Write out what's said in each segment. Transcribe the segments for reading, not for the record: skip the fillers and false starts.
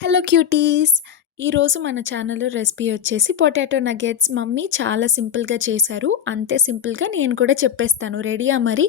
Hello cuties! ఈరోజు మన ఛానల్‌లో రెసిపీ వచ్చేసి పొటాటో నగ్గెట్స్. మమ్మీ చాలా సింపుల్‌గా చేశారు. అంతే సింపుల్‌గా నేను కూడా చెప్పేస్తాను. రెడీయా మరి?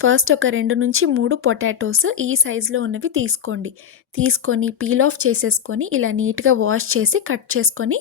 ఫస్ట్ ఒక 2-3 పొటాటోస్ ఈ సైజులో ఉన్నవి తీసుకోండి. తీసుకొని పీల్ ఆఫ్ చేసేసుకొని ఇలా నీట్‌గా వాష్ చేసి కట్ చేసుకొని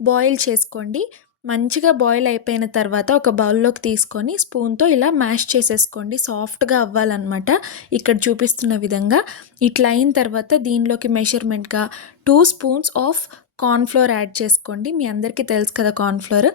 బాయిల్ చేసుకోండి. మంచిగా బాయిల్ అయిపోయిన తర్వాత ఒక బౌల్లోకి తీసుకొని స్పూన్‌తో ఇలా మ్యాష్ చేసేసుకోండి. సాఫ్ట్‌గా అవ్వాలన్నమాట. ఇక్కడ చూపిస్తున్న విధంగా. ఇట్లా అయిన తర్వాత దీనిలోకి మెజర్మెంట్‌గా 2 స్పూన్స్ ఆఫ్ కార్న్‌ఫ్లోర్ యాడ్ చేసుకోండి. మీ అందరికీ తెలుసు కదా కార్న్‌ఫ్లోర్.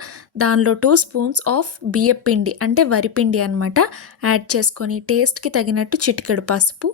దానిలో 2 స్పూన్స్ ఆఫ్ బియ్యపిండి అంటే వరిపిండి అనమాట యాడ్ చేసుకొని టేస్ట్‌కి తగినట్టు చిటికెడు పసుపు,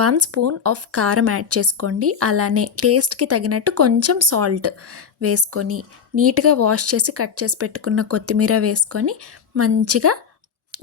1 స్పూన్ ఆఫ్ కారం యాడ్ చేసుకోండి. అలానే టేస్ట్‌కి తగినట్టు కొంచెం సాల్ట్ వేసుకొని నీట్‌గా వాష్ చేసి కట్ చేసి పెట్టుకున్న కొత్తిమీర వేసుకొని మంచిగా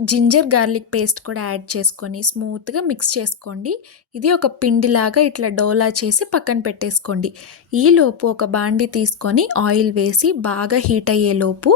జింజర్ గార్లిక్ పేస్ట్ కూడా యాడ్ చేసుకొని స్మూత్గా మిక్స్ చేసుకోండి. ఇది ఒక పిండిలాగా ఇట్లా డోలా చేసి పక్కన పెట్టేసుకోండి. ఈలోపు ఒక బాండి తీసుకొని ఆయిల్ వేసి బాగా హీట్ అయ్యేలోపు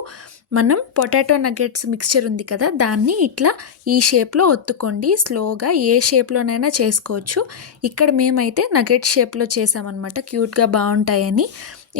మనం పొటాటో నగ్గెట్స్ మిక్స్చర్ ఉంది కదా, దాన్ని ఇట్లా ఈ షేప్లో ఒత్తుకోండి. స్లోగా ఏ షేప్లోనైనా చేసుకోవచ్చు. ఇక్కడ మేమైతే నగ్గెట్ షేప్లో చేసామన్నమాట, క్యూట్గా బాగుంటాయని.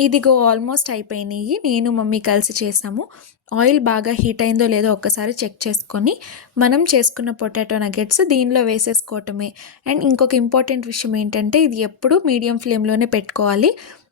ఇదిగో ఆల్మోస్ట్ అయిపోయినాయి. నేను మమ్మీ కలిసి చేసాము. ఆయిల్ బాగా హీట్ అయిందో లేదో ఒక్కసారి చెక్ చేసుకొని మనం చేసుకున్న పొటాటో నగ్గెట్స్ దీనిలో వేసేసుకోవటమే. అండ్ ఇంకొక ఇంపార్టెంట్ విషయం ఏంటంటే ఇది ఎప్పుడు మీడియం ఫ్లేమ్లోనే పెట్టుకోవాలి.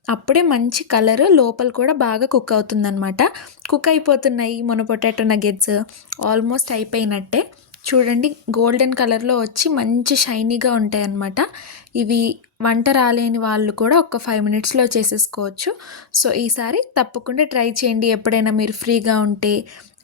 అప్పుడే మంచి కలర్ లోపల కూడా బాగా కుక్ అవుతుందన్నమాట. కుక్ అయిపోతున్నాయి మన పొటాటో నగ్గెట్స్. ఆల్మోస్ట్ అయిపోయినట్టే. చూడండి, గోల్డెన్ కలర్లో వచ్చి మంచి షైనీగా ఉంటాయి అన్నమాట. ఇవి వంట రాలేని వాళ్ళు కూడా ఒక 5 మినిట్స్లో చేసేసుకోవచ్చు. సో ఈసారి తప్పకుండా ట్రై చేయండి ఎప్పుడైనా మీరు ఫ్రీగా ఉంటే.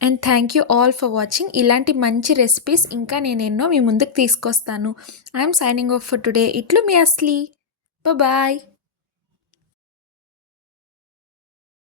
And thank you all for watching. ఇలాంటి మంచి రెసిపీస్ ఇంకా నేను ఎన్నో మీ ముందుకు తీసుకొస్తాను. I'm signing off for today. ఇట్లు మీ అస్లీ. బాయ్.